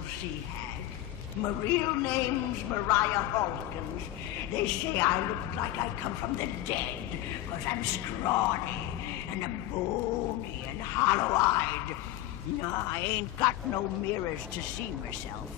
old sea hag. My real name's Mariah Hawkins. They say I look like I come from the dead, 'cause I'm scrawny and I'm bony and hollow-eyed. No, I ain't got no mirrors to see myself.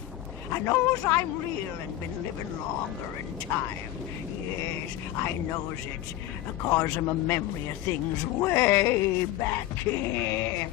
I knows I'm real and been living longer in time. Yes, I knows it, 'cause I'm a memory of things way back here.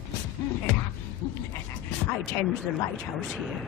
I tends the lighthouse here.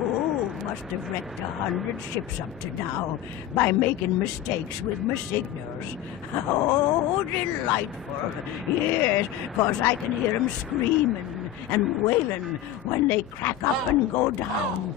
Oh, must have wrecked 100 ships up to now by making mistakes with my signals. Oh, delightful. Yes, 'cause I can hear 'em screaming and wailing when they crack up and go down.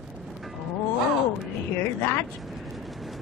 Oh, you hear that?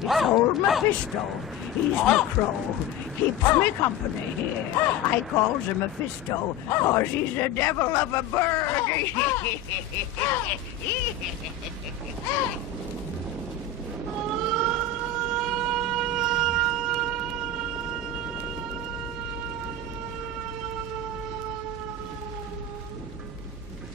It's old Mephisto. He's my crow. Keeps me company here. I calls him Mephisto, 'cause he's a devil of a bird.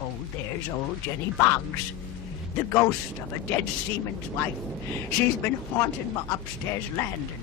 Oh, there's old Jenny Boggs, the ghost of a dead seaman's wife. She's been haunting my upstairs landing.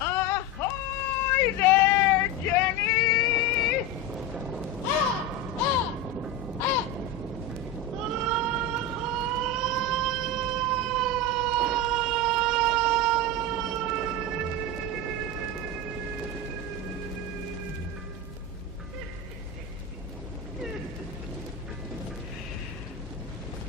Ahoy there, Jenny!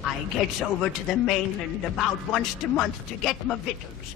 I gets over to the mainland about once a month to get my victuals.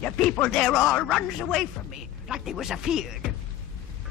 The people there all runs away from me, like they was afeard.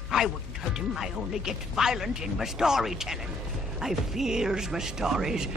I wouldn't hurt 'em, I only get violent in my storytelling. I fears my stories,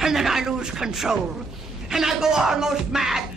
and then I lose control, and I go almost mad.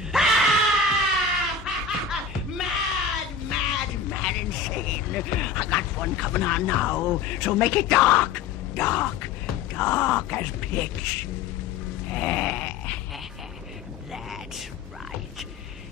Mad insane. I got one coming on now, so make it dark as pitch. That's right.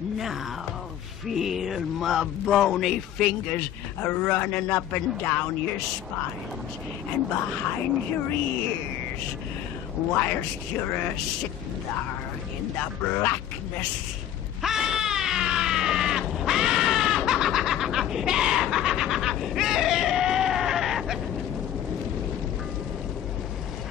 Now feel my bony fingers running up and down your spines and behind your ears whilst you're sitting there in the blackness.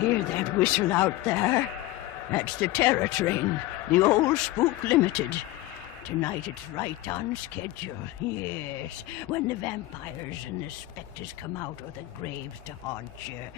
Hear that whistle out there? That's the Terror Train, the old Spook Limited. Tonight it's right on schedule, yes. When the vampires and the specters come out of the graves to haunt you,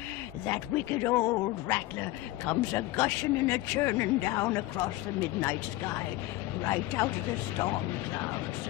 that wicked old rattler comes a-gushing and a-churning down across the midnight sky, right out of the storm clouds.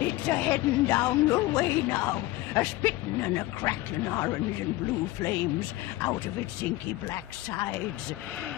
It's a-heading down your way now, a-spitting and a-crackling orange and blue flames out of its inky black sides.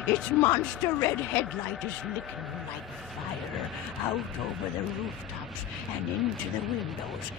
Its monster red headlight is licking like fire out over the rooftops and into the windows,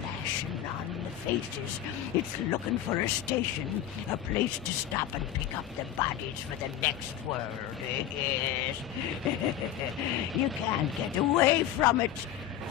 flashing on the faces. It's looking for a station, a place to stop and pick up the bodies for the next world. Yes. You can't get away from it.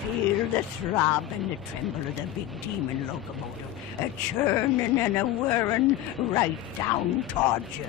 Feel the throb and the tremble of the big demon locomotive, a-churning and a-whirring right down towards you,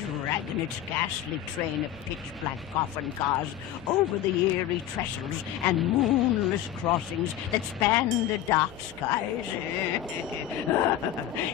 dragging its ghastly train of pitch-black coffin cars over the eerie trestles and moonless crossings that span the dark skies.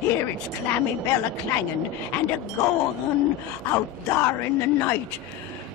Hear its clammy bell a-clanging and a-going out there in the night.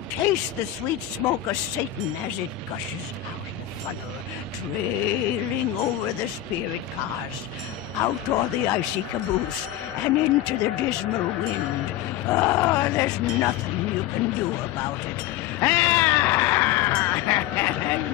Taste the sweet smoke of Satan as it gushes out in the funnel, trailing over the spirit cars, out o'er the icy caboose, and into the dismal wind. Oh, there's nothing you can do about it.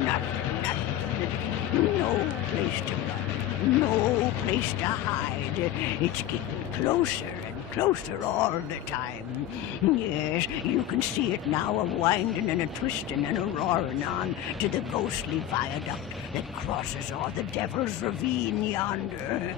Nothing. No place to run, no place to hide. It's getting closer and closer all the time. Yes, you can see it now a-winding and a-twisting and a-roaring on to the ghostly viaduct that crosses o'er the Devil's Ravine yonder.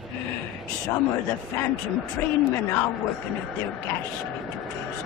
Some of the phantom trainmen are working at their ghastly duties.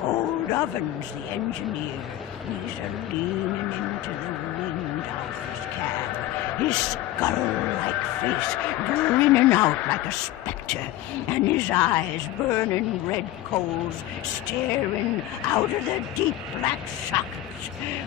Old Ovens, the engineer, He's a-leaning into the wind out of his cab, his skull-like face grinning out like a spectre, and his eyes burning red coals staring out of their deep black sockets.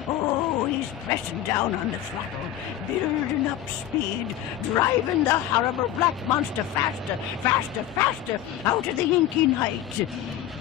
Oh, he's pressing down on the throttle, building up speed, driving the horrible black monster faster, faster, faster out of the inky night.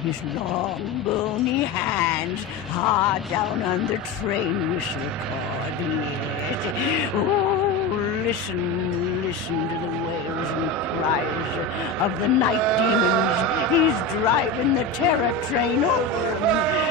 His long, bony hands hard down on the train whistle cord. Yes. Oh, listen to the wails and cries of the night demons. He's driving the terror train over.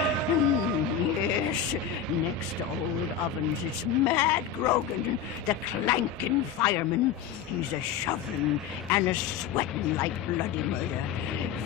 Yes, next to old ovens, it's Mad Grogan, the clanking fireman. He's a-shoveling and a-sweating like bloody murder,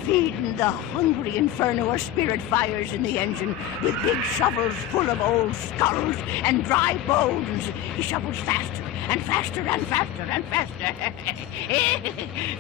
feeding the hungry inferno of spirit fires in the engine with big shovels full of old skulls and dry bones. He shovels faster and faster and faster and faster,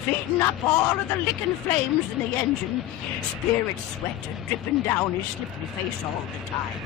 feeding up all of the licking flames in the engine. Spirit sweat dripping down his slippery face all the time.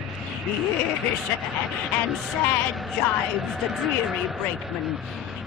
Yes, and sad jives the dreary brakeman.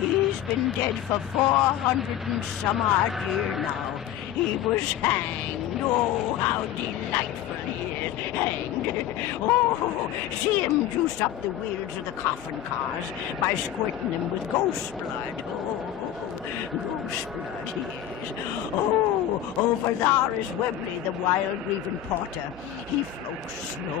He's been dead for 400 and some odd years now. He was hanged. Oh, how delightful he is. Hanged. Oh, see him juice up the wheels of the coffin cars by squirting them with ghost blood. Oh, ghost blood, yes. Oh, over there is Webley, the wild grieving porter. He floats slow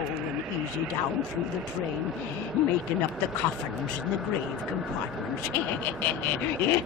and easy down through the train, making up the coffins in the grave compartments.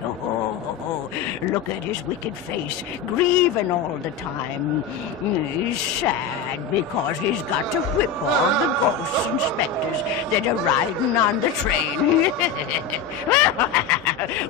Oh, look at his wicked face, grieving all the time. He's sad because he's got to whip all the ghosts and specters that are riding on the train.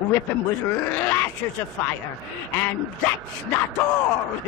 Whip him with lashes of fire. And that's not all.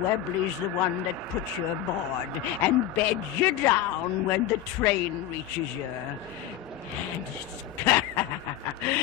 Webley's the one that puts you aboard and beds you down when the train reaches you. And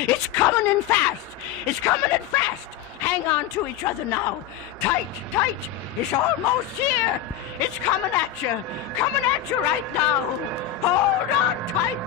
it's coming in fast. It's coming in fast. Hang on to each other now. Tight, tight. It's almost here. It's coming at you. Coming at you right now. Hold on tight.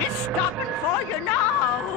It's stopping for you now.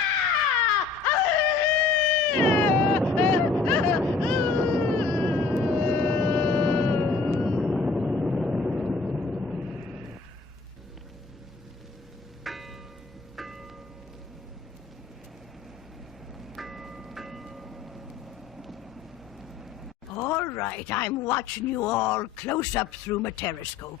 All right, I'm watching you all close up through my terroscope.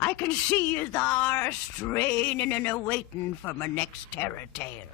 I can see you there, straining and a-waiting for my next terror tale.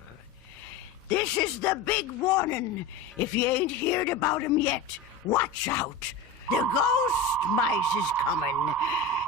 This is the big warning. If you ain't heard about 'em yet, watch out. The ghost mice is coming.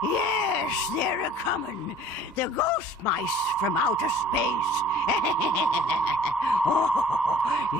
Yes, they're a-coming. The ghost mice from outer space. Oh,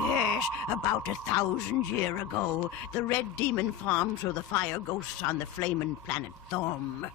yes, about 1,000 years ago, the red demon farms were the fire ghosts on the flaming planet Thorm.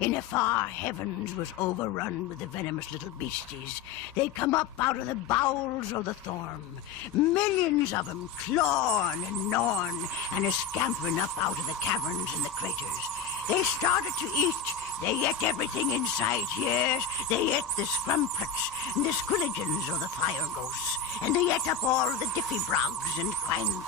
In the far heavens was overrun with the venomous little beasties. They come up out of the bowels of the Thorm. Millions of 'em clawing and gnawing and scampering up out of the caverns and the craters. They started to eat. They ate everything in sight, yes. They ate the scrumplets and the squilligans of the fire ghosts. And they ate up all the diffybrogs and quine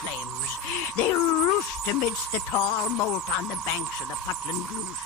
flames. They roost amidst the tall molt on the banks of the Putland Gloosh.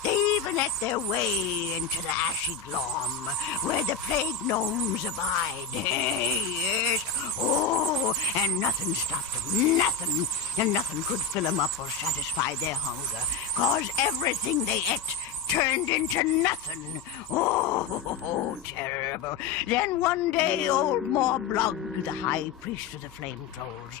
They even ate their way into the ashy glom, where the plague gnomes abide. Yes. Oh, and nothing stopped them. Nothing. And nothing could fill them up or satisfy their hunger, 'cause everything they ate turned into nothing. Oh, terrible. Then one day old Morblug, the high priest of the flame trolls,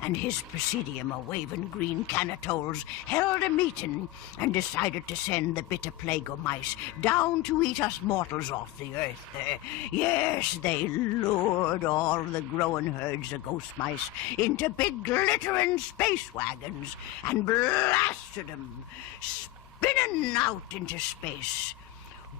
and his presidium of waving green canatoles held a meeting and decided to send the bitter plague of mice down to eat us mortals off the earth. Yes, they lured all the growing herds of ghost mice into big glittering space wagons and blasted them, spinning out into space,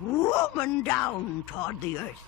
wooming down toward the earth.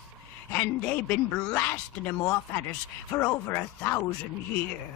And they've been blasting them off at us for over 1,000 years.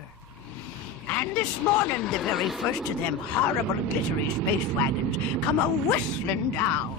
And this morning, the very first of them horrible glittery space wagons come a-whistling down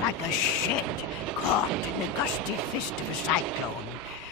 like a shed caught in the gusty fist of a cyclone.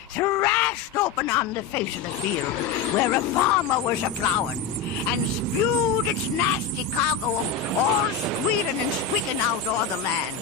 Thrashed open on the face of the field where a farmer was a-plowing, and spewed its nasty cargo all squealing and squeaking out o'er the land.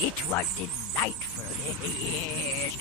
It was delightful, yes,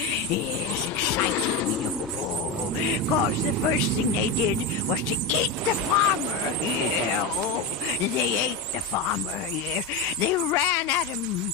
exciting. Oh, 'cause the first thing they did was to eat the farmer. Yeah, oh, they ate the farmer, yes. They ran at him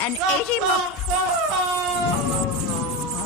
and ate him up.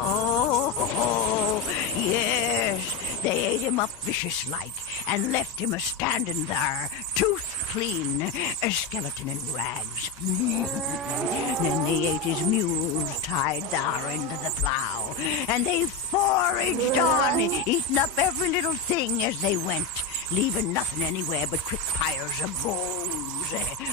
Oh, yes. They ate him up vicious-like and left him a-standing there, tooth clean, a skeleton in rags. Then they ate his mules tied there into the plow, and they foraged on, eating up every little thing as they went, leaving nothing anywhere but quick piles of bones.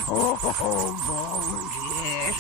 Oh, bones, yes.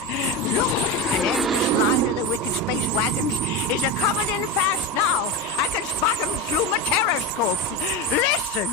Look, and every line of the wicked space wagons is a-coming in fast now. I can spot 'em through my terrascope. Listen,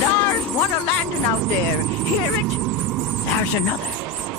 there's one a-landing out there. Hear it? There's another.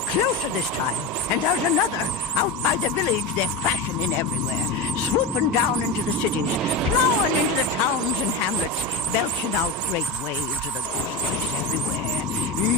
Closer this time. And there's another out by the village. They're crashing in everywhere, swooping down into the cities, plowing into the towns and hamlets, belching out great waves of the ghost place everywhere.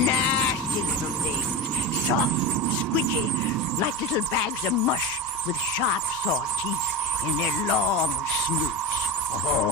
Nasty little things, soft and squidgy, like little bags of mush with sharp saw teeth in their long snoots. Oh,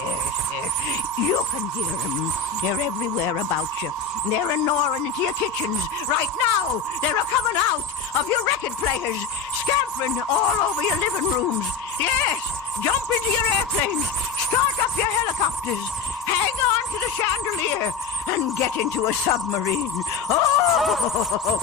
yes. You can hear them. They're everywhere about you. They're a-gnawing into your kitchens. Right now, they're a-coming out of your record players, scampering all over your living rooms. Yes, jump into your airplanes, start up your helicopters, hang on to the chandelier, and get into a submarine. Oh,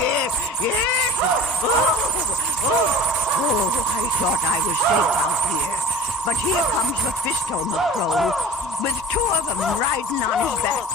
yes. I thought I was safe out here. But here comes Mephisto McCrow, with two of them riding on his back.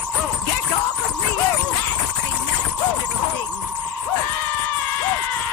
Get off of me, you nasty little things.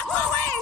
Go away!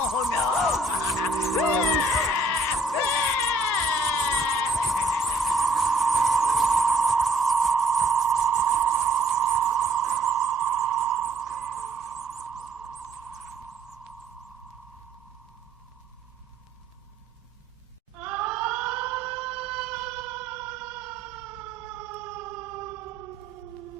Oh, no.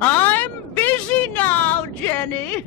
I'm busy now, Jenny.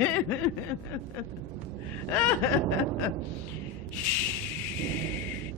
Shh.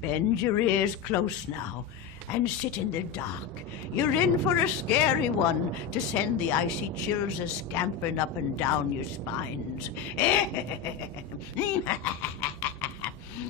Bend your ears close now and sit in the dark. You're in for a scary one to send the icy chills a-scampering up and down your spines.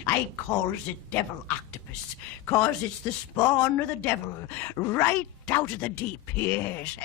I calls it devil octopus, 'cause it's the spawn of the devil, right out of the deep, yes.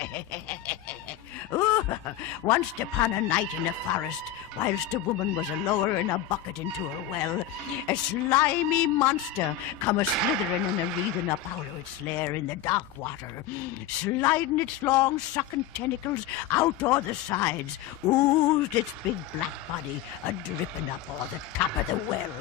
Once upon a night in a forest, whilst a woman was a-lowering a bucket into her well, a slimy monster come a-slithering and a-wreathing up out of its lair in the dark water, sliding its long sucking tentacles out o'er the sides, oozed its big black body a-dripping up o'er the top of the well,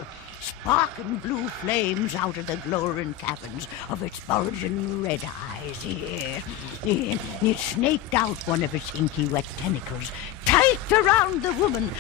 sparking blue flames out of the glowering caverns of its bulging red eyes. Yes. It snaked out one of its inky wet tentacles tight around the woman.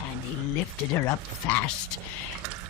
And he lifted her up fast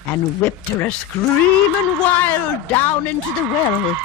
and whipped her a-screaming wild down into the well.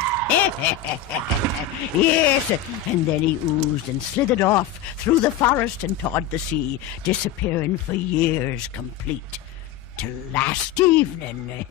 Yes, and then he oozed and slithered off through the forest and toward the sea, disappearing for years complete. Till last evening,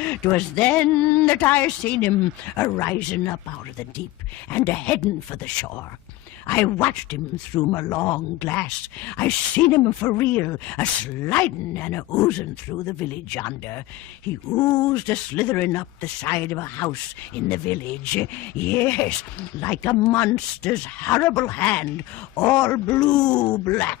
'twas then that I seen him a-rising up out of the deep and a-heading for the shore. I watched him through my long glass. I seen him for real, a-sliding and a-oozing through the village yonder. He oozed a-slithering up the side of a house in the village. Yes, like a monster's horrible hand, all blue, black,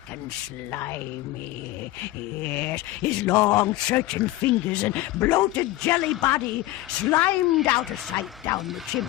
and slimy. Yes, his long, searching fingers and bloated jelly body slimed out of sight down the chimney.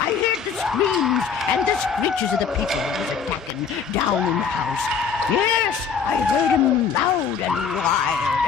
I heard the screams and the screeches of the people that was attacking down in the house. Yes, I heard them loud and wild.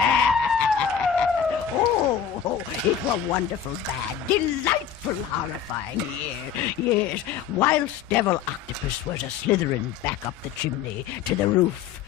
Oh, it was wonderful bad, delightful, horrifying. Yes, whilst Devil Octopus was a-slithering back up the chimney to the roof,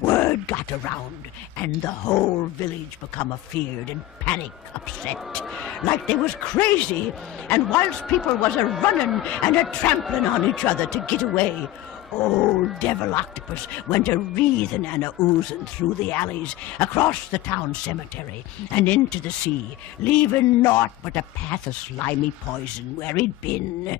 word got around, and the whole village become afeared and panic upset, like they was crazy. And whilst people was a-running and a-trampling on each other to get away, old Devil Octopus went a-wreathing and a-oozing through the alleys, across the town cemetery, and into the sea, leaving naught but a path of slimy poison where he'd been.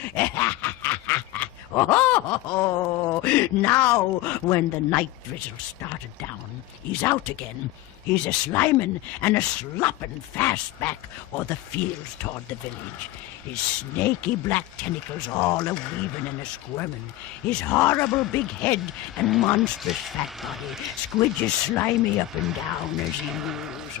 Oh, now, when the night drizzle started down, he's out again. He's a-sliming and a-slopping fast back o'er the fields toward the village. His snaky black tentacles all a-weaving and a-squirming. His horrible big head and monstrous fat body squidges slimy up and down as he moves.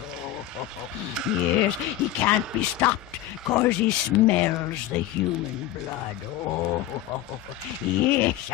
Yes, he can't be stopped, 'cause he smells the human blood. Oh, yes.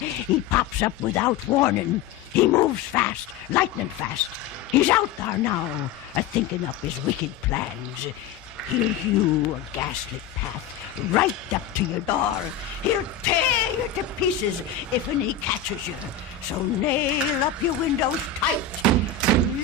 He pops up without warning. He moves fast, lightning fast. He's out there now, a-thinking up his wicked plans. He'll hew a ghastly path right up to your door. He'll tear you to pieces if he catches you. So nail up your windows tight.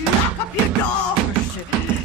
Lock up your doors.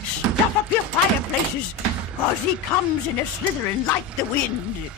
Stuff up your fireplaces, 'cause he comes in a-slithering like the wind.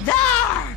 There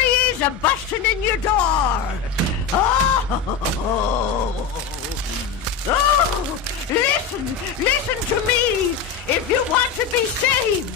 he is, a-busting in your door. Oh, listen to me if you want to be saved.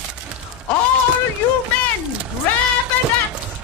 All you men, grab an axe.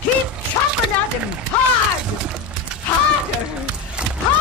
Keep chopping at him hard. Harder. Oh.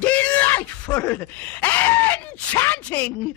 Delightful! Enchanting!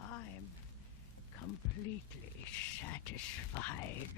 I'm completely satisfied.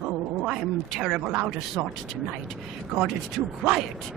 Oh, I'm terrible out of sorts tonight, 'cause it's too quiet.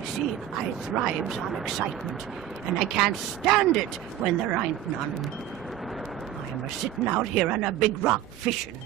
You see, I thrives on excitement, and I can't stand it when there ain't none. I'm a-sitting out here on a big rock fishing.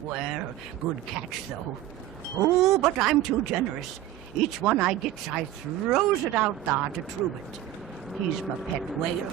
Well, good catch, though. Oh, but I'm too generous. Each one I gets, I throws it out there to Truebit. He's my pet whale.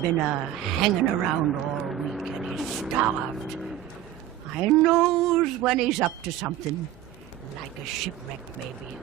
Been hanging around all week, and he's starved. I knows when he's up to something, like a shipwreck, maybe.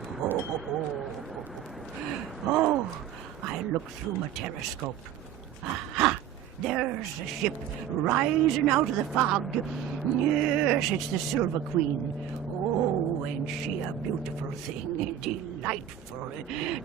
Oh, I look through my telescope. Aha! There's the ship rising out of the fog. Yes, it's the Silver Queen. Oh, ain't she a beautiful thing? Delightful.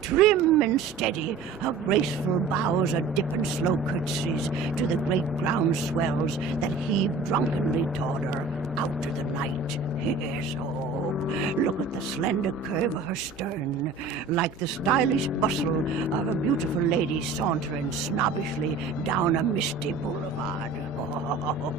Trim and steady, her graceful bows are dipping slow curtsies to the great ground swells that heave drunkenly toward her out of the night. Yes, oh, look at the slender curve of her stern, like the stylish bustle of a beautiful lady sauntering snobbishly down a misty boulevard. Oh.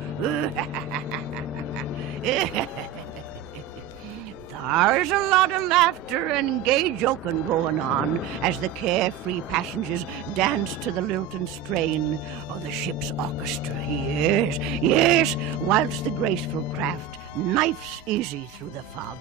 There's a lot of laughter and gay joking going on as the carefree passengers dance to the lilting strain of the ship's orchestra. Yes, yes, whilst the graceful craft knifes easy through the fog,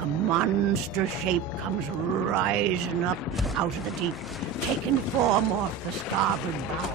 a monster shape comes rising up out of the deep, taking form off the starboard bow.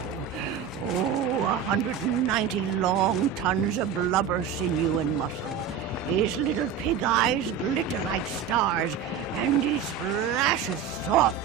Oh, 190 long tons of blubber, sinew, and muscle. His little pig eyes glitter like stars, and he splashes soft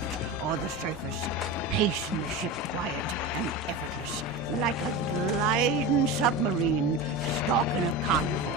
o'er the surface, pacing the ship quiet and effortless, like a gliding submarine stalking a convoy.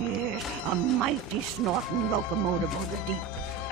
Yes, a mighty snorting locomotive over the deep.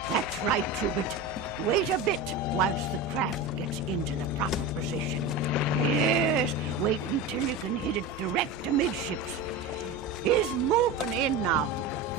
That's right, Trubert. Wait a bit whilst the craft gets into the proper position. Yes, wait until you can hit it direct amidships. He's moving in now.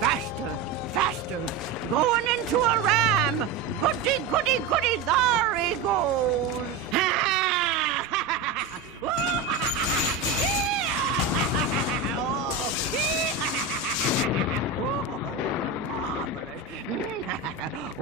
Faster, faster. Going into a ram. Goody, goody, goody. There he goes.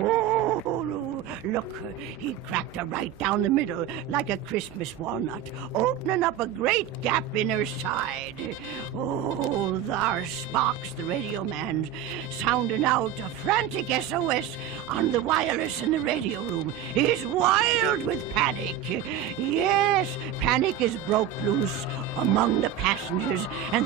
Oh, look, he cracked her right down the middle like a Christmas walnut, opening up a great gap in her side. Oh, there's Sparks, the radio man, sounding out a frantic SOS on the wireless in the radio room. He's wild with panic. Yes, panic is broke loose among the passengers, and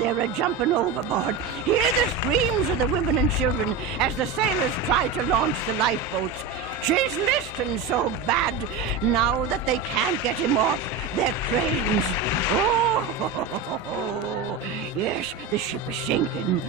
they're a-jumping overboard. Hear the screams of the women and children as the sailors try to launch the lifeboats. She's listing so bad now that they can't get him off their cranes. Oh, yes, the ship is sinking.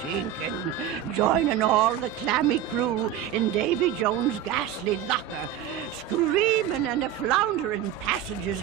Sinking. Joining all the clammy crew in Davy Jones' ghastly locker. Screaming and floundering passengers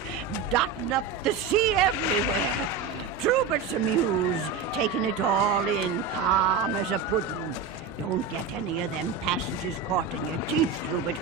dotting up the sea everywhere. Trubert's amused, taking it all in, calm as a pudding. Don't get any of them passengers caught in your teeth, Trubert.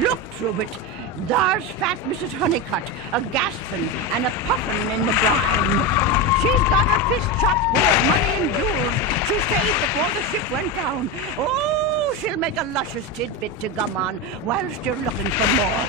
Look, Trubert, there's fat Mrs. Honeycutt, a-gasping and a-puffing in the brine. She's got her fist chopped full of money and jewels she saved before the ship went down. Oh, she'll make a luscious tidbit to gum on whilst you're looking for more.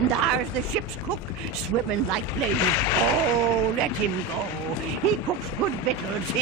There's the ship's cook, swimming like flames. Oh, let him go. He cooks good victuals.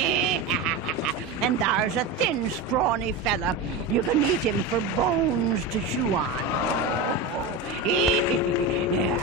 And there's a thin, scrawny fella. You can eat him for bones to chew on. There's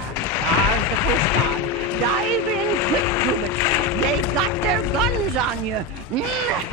the Coast Guard. Dive in quick, Trubert. They got their guns on you. Yes,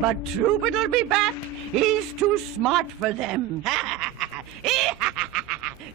but Trubert'll be back. He's too smart for them.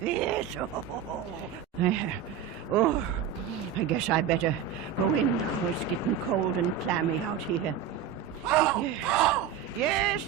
Yes. Oh, I guess I better go in. Oh, it's getting cold and clammy out here. Yes,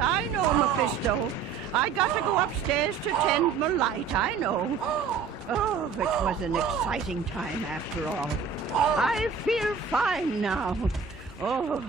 I know, Mephisto. I got to go upstairs to tend my light, I know. Oh, it was an exciting time after all. I feel fine now. Oh.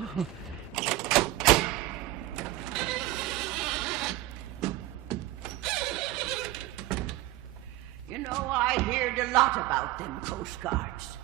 You know, I heard a lot about them Coast Guards.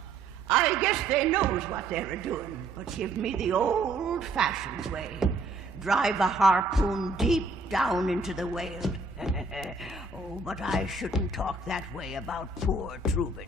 I guess they knows what they're a-doing, but give me the old-fashioned way. Drive a harpoon deep down into the whale. Oh, but I shouldn't talk that way about poor Trubert,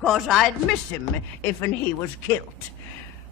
'cause I'd miss him if he was killed.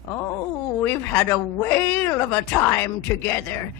Oh, we've had a whale of a time together.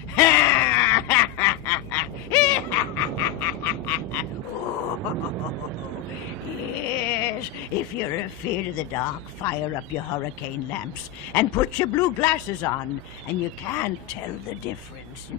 Yes, if you're afraid of the dark, fire up your hurricane lamps and put your blue glasses on, and you can't tell the difference.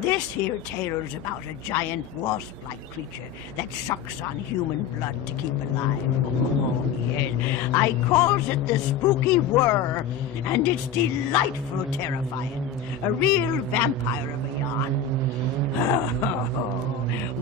This here tale's about a giant wasp-like creature that sucks on human blood to keep alive. Oh, yes. I calls it the spooky whir, and it's delightful terrifying. A real vampire of a yarn.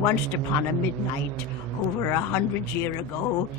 Once upon a midnight, over 100 years ago,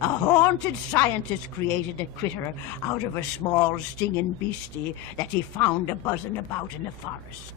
A haunted scientist created a critter out of a small stinging beastie that he found a-buzzing about in the forest.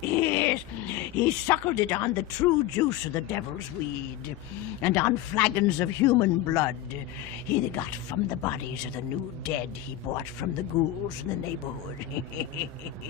Yes, he suckled it on the true juice of the devil's weed, and on flagons of human blood he got from the bodies of the new dead he bought from the ghouls in the neighborhood.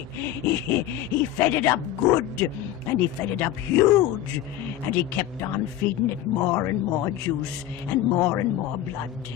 He fed it up good, and he fed it up huge, and he kept on feeding it more and more juice and more blood.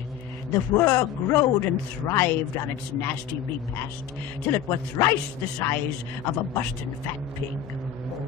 The whir growed and thrived on its nasty repast, till it was thrice the size of a bustin' fat pig.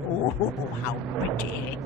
Oh, how pretty.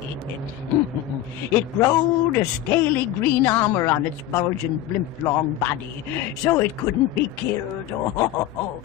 It growed a scaly green armor on its bulging blimp-long body, so it couldn't be killed. Oh,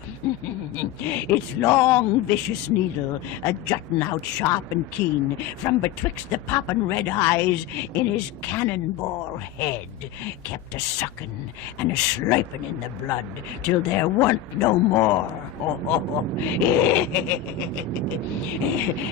its long, vicious needle, a-jutting out sharp and keen from betwixt the poppin' red eyes in his cannonball head, kept a-sucking and a-slurping in the blood till there wa'n't no more.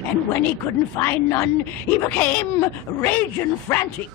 And when he couldn't find none, he became raging frantic.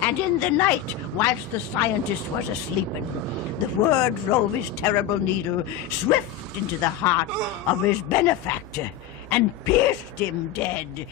And in the night, whilst the scientist was a-sleeping, the word drove his terrible needle swift into the heart of his benefactor and pierced him dead.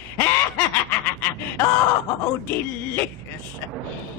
Oh, delicious!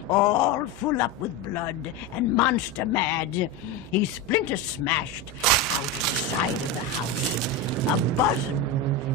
All full up with blood and monster mad, he splinter-smashed out the side of the house, a-buzzing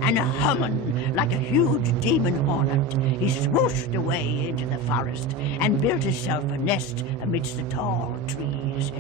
and a-humming like a huge demon hornet. He swooshed away into the forest and built himself a nest amidst the tall trees.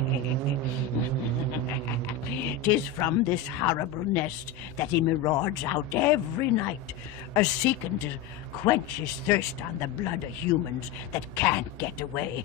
'Tis from this horrible nest that he marauds out every night, a-seeking to quench his thirst on the blood of humans that can't get away.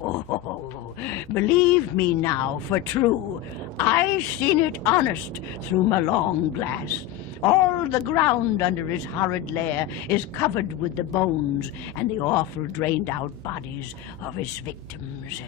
Oh, believe me now, for true, I seen it honest through my long glass. All the ground under his horrid lair is covered with the bones and the awful drained-out bodies of his victims.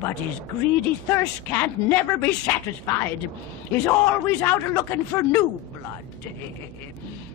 But his greedy thirst can't never be satisfied. He's always out a-looking for new blood.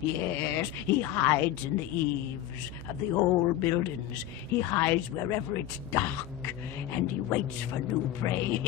Yes, he hides in the eaves of the old buildings. He hides wherever it's dark, and he waits for new prey.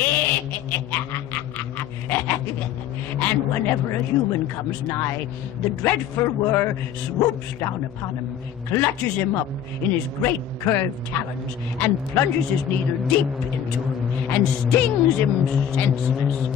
And whenever a human comes nigh, the dreadful whir swoops down upon him, clutches him up in his great curved talons, and plunges his needle deep into him, and stings him senseless.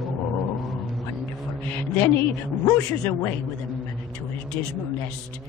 Oh, wonderful. Then he whooshes away with him to his dismal nest,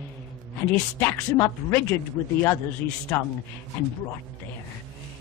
and he stacks him up rigid with the others he stung and brought there.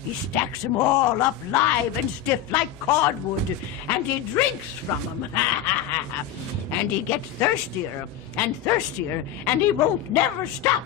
He stacks them all up live and stiff like cordwood, and he drinks from them. And he gets thirstier and thirstier, and he won't never stop.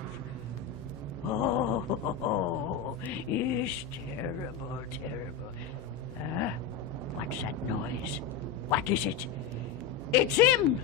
Oh, it's terrible, terrible. What's that noise? What is it? It's him!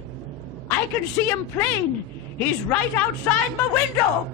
I can see him plain. He's right outside my window.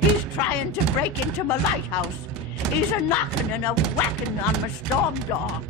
He's trying to break into my lighthouse. He's a-knocking and a-whacking on my storm door.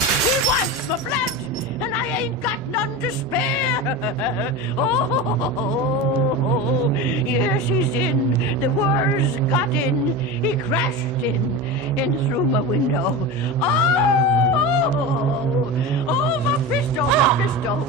He wants my blood, and I ain't got none to spare. Oh, yes, he's in. The whir's got in. He crashed in through my window. Oh, Mephisto, Mephisto.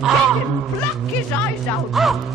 Get him, pluck his eyes out.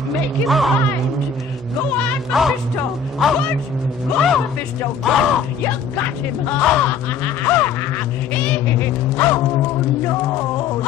Make him blind. Go on, Mephisto. Good, Mephisto. Good. You got him. Oh, no,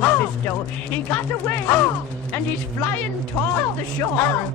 Mephisto. He got away, and he's flying toward the shore.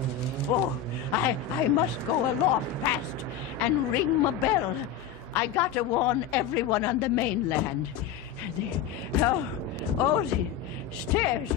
Oh, I must go aloft fast and ring my bell. I got to warn everyone on the mainland. The stairs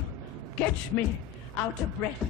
gets me out of breath.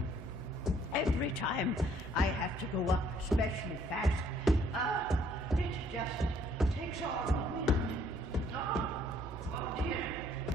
Every time I have to go up, especially fast, it just takes all the wind. Oh dear.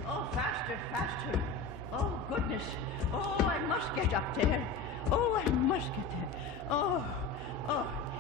Oh, faster, faster. Oh, goodness. Oh, I must get up there. Oh, I must get there. Oh,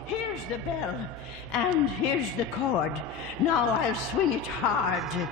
here's the bell, and here's the cord. Now I'll swing it hard.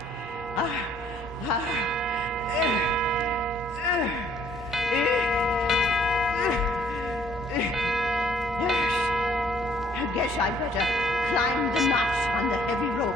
I'd better climb the knots on the heavy rope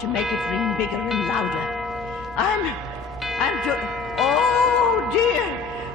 to make it ring bigger and louder.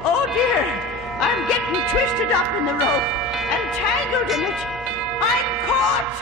Oh dear, I'm getting twisted up in the rope and tangled in it. I'm caught!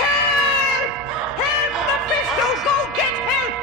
Help! Help, Mephisto, go get help!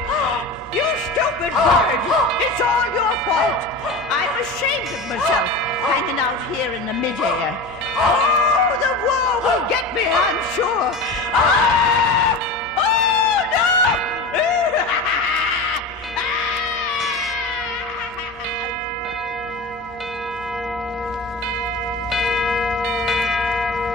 You stupid bird! It's all your fault! I'm ashamed of myself, hanging out here in the midair. Oh, the war will get me, I'm sure. Ah! Oh, no!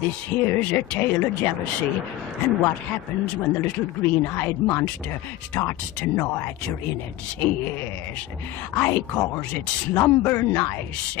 This here's a tale of jealousy and what happens when the little green-eyed monster starts to gnaw at your innards. Yes, I calls it slumber nice.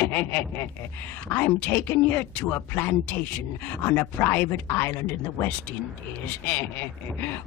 I'm taking you to a plantation on a private island in the West Indies.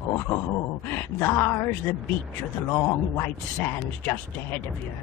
Oh, there's the beach with the long white sands just ahead of you.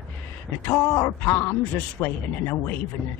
The tall palms are swaying and a-waving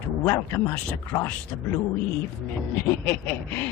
to welcome us across the blue evening.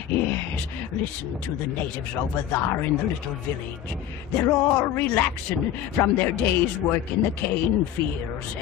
Yes, listen to the natives over there in the little village. They're all relaxing from their day's work in the cane fields.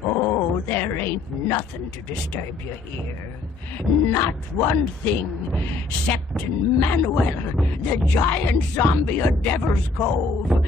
Oh, there ain't nothing to disturb you here. Not one thing, 'ceptin' Manuel, the giant zombie of Devil's Cove.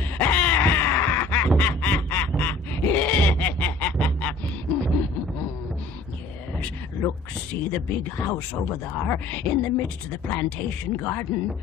Yes, look, see the big house over there in the midst of the plantation garden?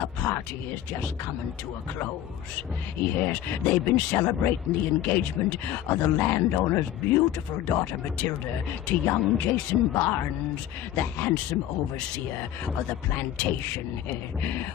A party is just coming to a close. Yes, they've been celebrating the engagement of the landowner's beautiful daughter Matilda to young Jason Barnes, the handsome overseer of the plantation.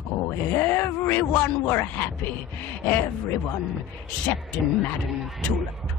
Oh, everyone were happy. Everyone, 'ceptin' Madame Tulip.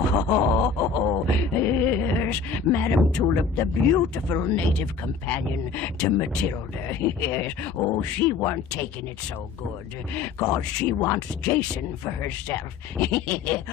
Oh, yes, Madame Tulip, the beautiful native companion to Matilda. Yes, oh, she weren't taking it so good, 'cause she wants Jason for herself.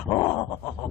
Oh,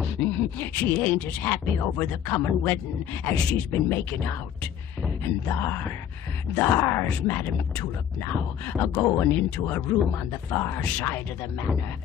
she ain't as happy over the coming wedding as she's been making out. And there's Madame Tulip now, a-going into a room on the far side of the manor.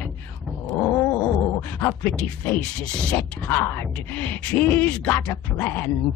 Oh, her pretty face is set hard. She's got a plan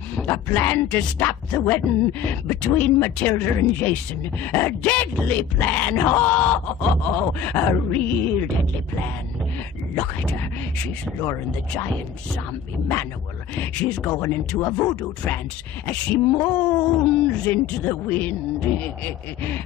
to stop the wedding between Matilda and Jason. A deadly plan, oh, a real deadly plan. Look at her, she's luring the giant zombie Manuel. She's going into a voodoo trance as she moans into the wind.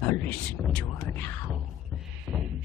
Listen to her now.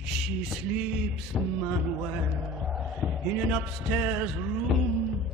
She sleeps, Manuel, in an upstairs room.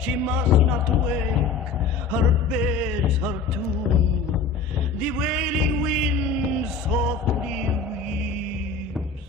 She must not wake, her bed's her tomb. The wailing wind softly weeps.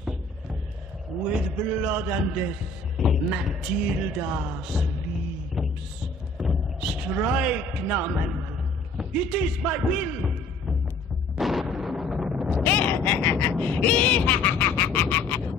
With blood and death, Matilda sleeps. Strike now, Manuel. It is my will.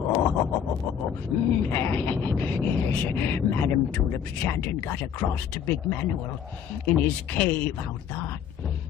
Oh, yes, Madame Tulip's chanting got across to Big Manuel in his cave out there,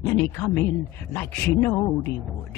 and he come in like she knowed he would.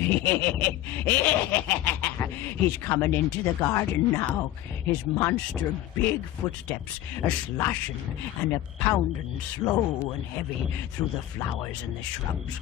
He's coming into the garden now, his monster big footsteps a-sloshing and a-pounding slow and heavy through the flowers and the shrubs.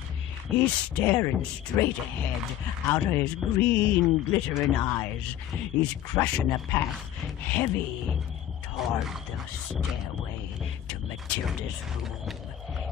He's staring straight ahead out of his green, glittering eyes. He's crushing a path heavy toward the stairway to Matilda's room.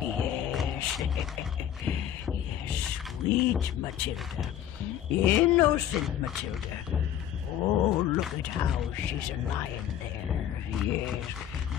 Yes, yes, sweet Matilda, innocent Matilda. Oh, look at how she's a lying there. Yes,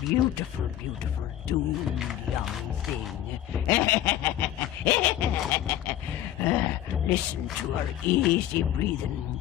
beautiful, beautiful, doomed young thing. Listen to her easy breathing.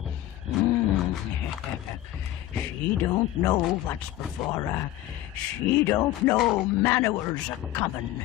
She don't know what's before her. She don't know manowars are coming.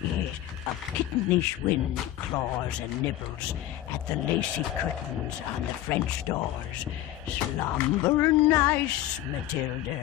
Yes, a kittenish wind claws and nibbles at the lacy curtains on the French doors. Slumber nice, Matilda.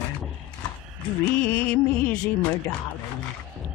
Dream easy, my darling,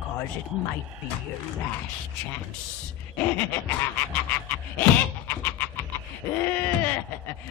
'cause it might be your last chance.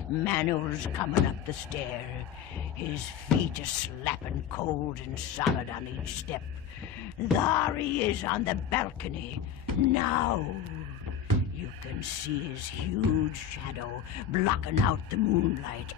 Manuel's coming up the stair, his feet a slapping cold and solid on each step. There he is on the balcony. Now you can see his huge shadow blocking out the moonlight.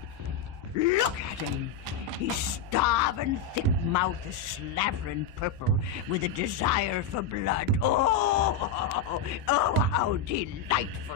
Look at him. His starving, thick mouth is slavering purple with a desire for blood. Oh, how delightful.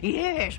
Yes.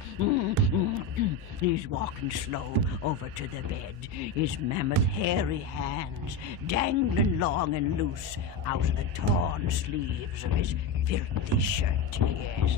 He's walking slow over to the bed, his mammoth hairy hands dangling long and loose out of the torn sleeves of his filthy shirt. Yes.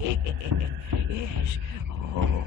Yes. Oh,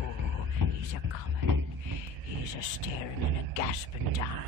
he's a-coming. He's a-staring and a-gasping down.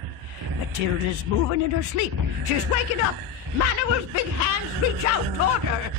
Matilda's moving in her sleep. She's waking up. Manuel's big hands reach out toward her.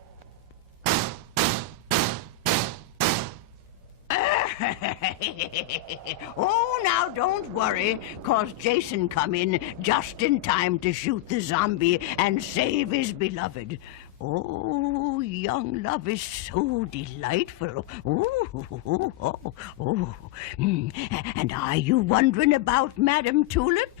Oh, now don't worry, 'cause Jason come in just in time to shoot the zombie and save his beloved. Oh, young love is so delightful. Oh. And are you wondering about Madame Tulip?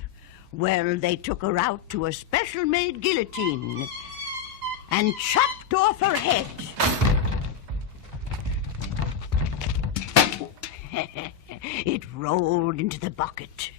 Well, they took her out to a special-made guillotine and chopped off her head. It rolled into the bucket,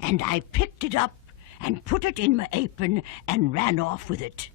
and I picked it up and put it in my apron and ran off with it.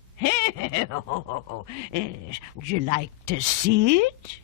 Would you like to see it?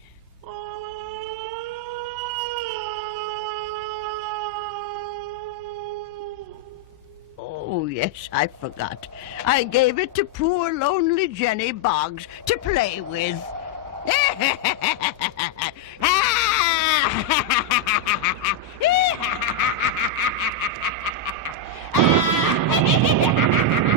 Oh, yes, I forgot. I gave it to poor lonely Jenny Boggs to play with.